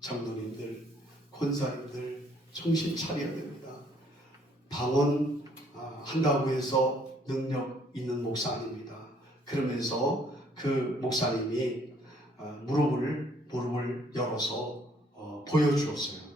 장로님들, 권사님들 정신 차려야 됩니다. 방언 한다고 해서 능력 있는 목사 아닙니다. 그러면서 그 목사님이 무릎을 열어서 보여주었어요.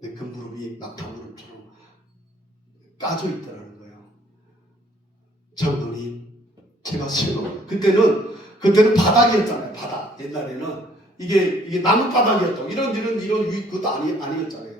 근데 그 무릎이 낙타 무릎처럼 까져 있더라는 거예요. 장로님, 제가 그때는 바닥이었잖아요. 바닥. 옛날에는 이게 나무 바닥이었다고. 이런 것도 아니었잖아요.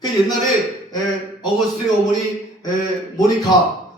그 옛날에 어거스틴의 어머니 모니카,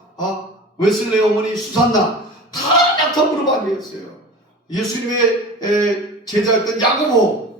웨슬레의 어머니 수산나 다 낙타 무릎 아니었어요. 예수님의 제자였던 야고보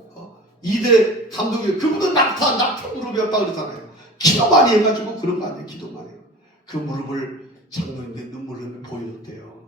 2대 감독이 그분은 낙타 무릎이었다 그러잖아요. 기도 많이 해가지고 그런 거 아니에요. 기도 많이 해요. 그 무릎을 장로님의 눈물을 보여줬대요.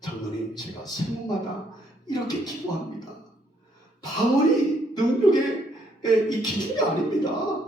장로님, 제가 새벽마다 이렇게 기도합니다. 방언이 능력의 이 기준이 아닙니다.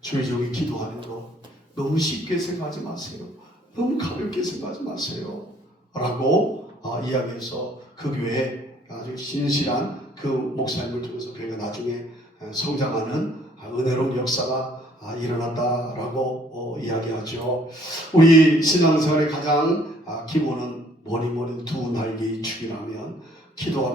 주의 종이 기도하는 거 너무 쉽게 생각하지 마세요. 너무 가볍게 생각하지 마세요. 라고 이야기해서 그 교회에 아주 신실한 그 목사님을 통해서 교회가 나중에 성장하는 은혜로운 역사가 일어났다라고 이야기하죠. 우리 신앙생활의 가장 기본은 뭐니 두 날개의 축이라면 기도와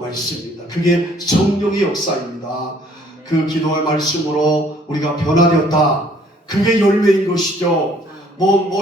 말씀입니다. 그게 성령의 역사입니다. 그 기도와 말씀으로 우리가 변화되었다. 그게 열매인 것이죠.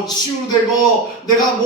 치유되고 내가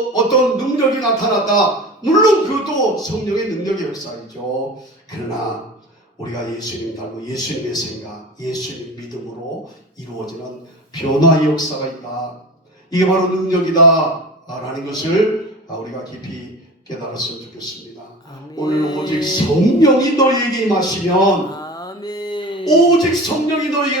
어떤 능력이 나타났다. 물론 그것도 성령의 능력의 역사이죠. 그러나 우리가 예수님 닮고 예수님의 생각, 예수님 믿음으로 이루어지는 변화의 역사가 있다. 이게 바로 능력이다 라는 것을 우리가 깊이 깨달았으면 좋겠습니다. 아멘. 오늘 오직 성령이 너희에게 임하시면 아멘. 오직 성령이 너희에게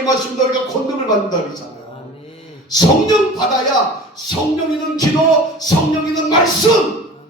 임하시면 너희가 권능을 받는다 그러잖아요. 아멘. 성령 받아야 성령 있는 기도, 성령 있는 말씀.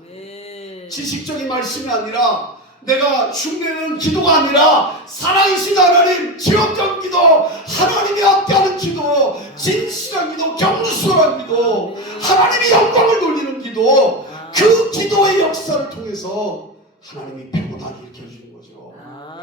아멘. 지식적인 말씀이 아니라 내가 흉내내는 기도가 아니라 살아계신 하나님, 지역적 기도, 하나님이 함께하는 기도, 진실한 기도, 경솔한 기도, 하나님이 영광을 돌리는 기도, 그 기도의 역사를 통해서 하나님이 변화를 일으켜주는 거죠.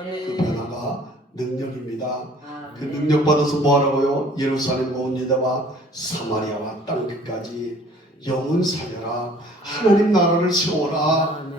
그 변화가 능력입니다. 그 능력 받아서 뭐 하라고요? 예루살렘과 온 유다와 사마리아와 땅 끝까지 영혼 살려라. 하나님 나라를 세워라.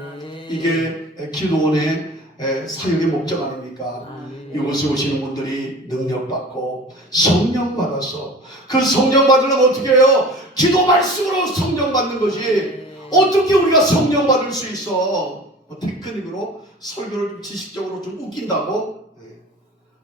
이게 기도원의 사역의 목적 아닙니까? 이곳에 오시는 분들이 능력 받고 성령 받아서 그 성령 받으려면 어떻게 해요? 기도 말씀으로 성령 받는 것이. 어떻게 우리가 성령 받을 수 있어? 테크닉으로 설교를 지식적으로 좀 웃긴다고?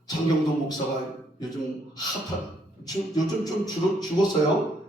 장경동 목사가 요즘 요즘 좀 죽었어요.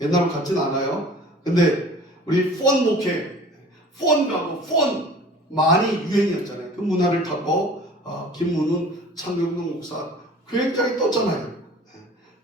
옛날로 같진 않아요. 근데 우리 폰 목회, 폰 많이 유행이었잖아요. 그 문화를 타고 김문훈, 장경동 목사 굉장히 떴잖아요.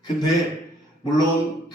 근데 물론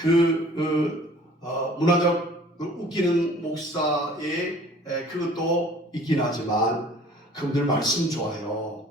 문화적 웃기는 목사의 그것도 있긴 하지만 그분들 말씀 좋아요.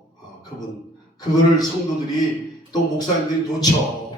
그거를 성도들이 또 목사님들이 놓쳐.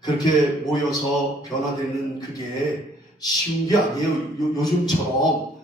그렇게 모여서 변화되는 그게 쉬운 게 아니에요. 요즘처럼.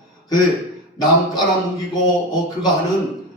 남 깔아뭉기고 그거 하는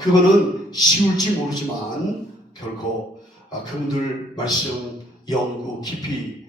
그거는 쉬울지 모르지만 결코 그분들 말씀 연구 깊이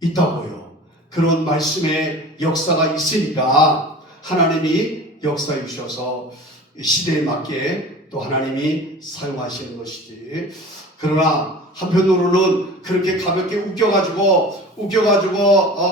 있다고요. 그런 말씀의 역사가 있으니까 하나님이 역사해 주셔서 시대에 맞게 또 하나님이 사용하시는 것이지. 그러나 한편으로는 그렇게 가볍게 웃겨가지고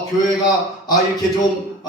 교회가 이렇게 좀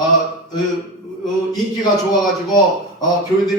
인기가 좋아가지고 교회들이